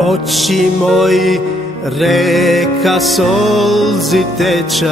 oči moji reka solzi tečat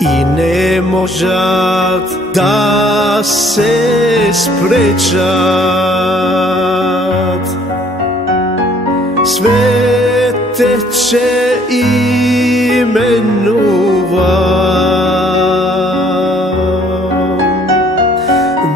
i ne možat da se sprečat. Sve teče imenuvam,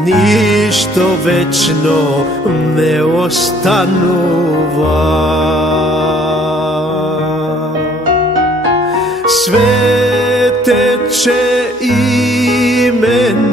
ništo večno ne ostanuva. Sve teče imenuva,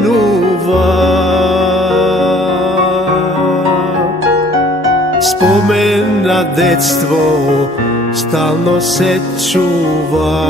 spomen na detstvo stalno se čuva.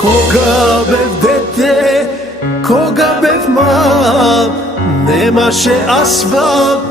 Koga bev dete, koga bev mal, nemaše asfalt,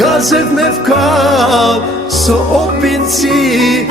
gazev me v kav, so opinci,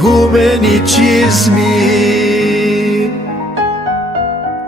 gumeni čizmi.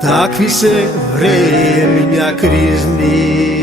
Takvi se vremnja krizni.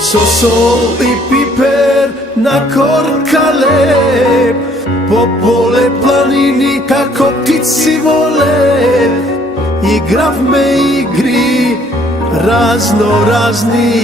So sol i piper na korkale, po pole planini kako ptici vole. Igrav me igri razno razni,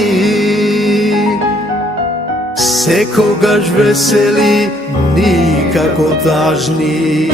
se kogaž veseli nikako tažni.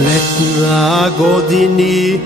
Letna godini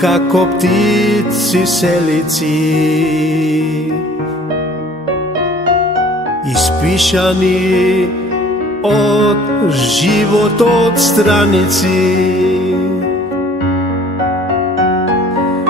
kako ptici selici, ispišani od život od stranici.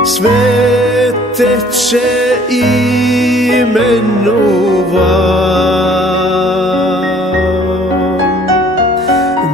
Sve teče imenuvam,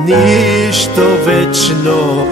ništo večno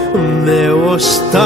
ne ostanuva.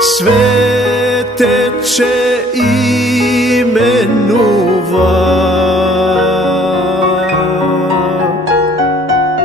Sve teče imenuva,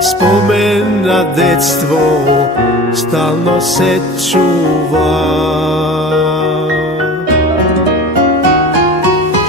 spomen na detstvo stalno se čuva.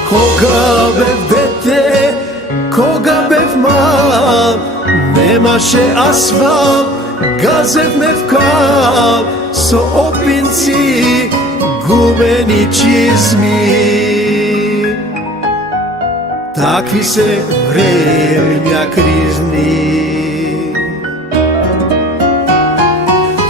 Koga bev dete, koga bev mal, nemaše asfalt, gazev me v kav, so opinci, gumeni čizmi. Takvi se vremnja krizni.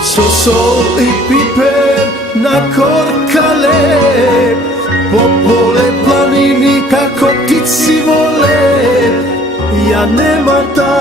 So sol i piper na korkale, po pole planini kako ptici vole. Ja nema ta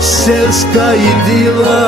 selska idila,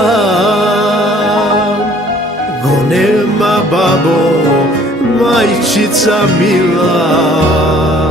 go nema babo, majčica mila.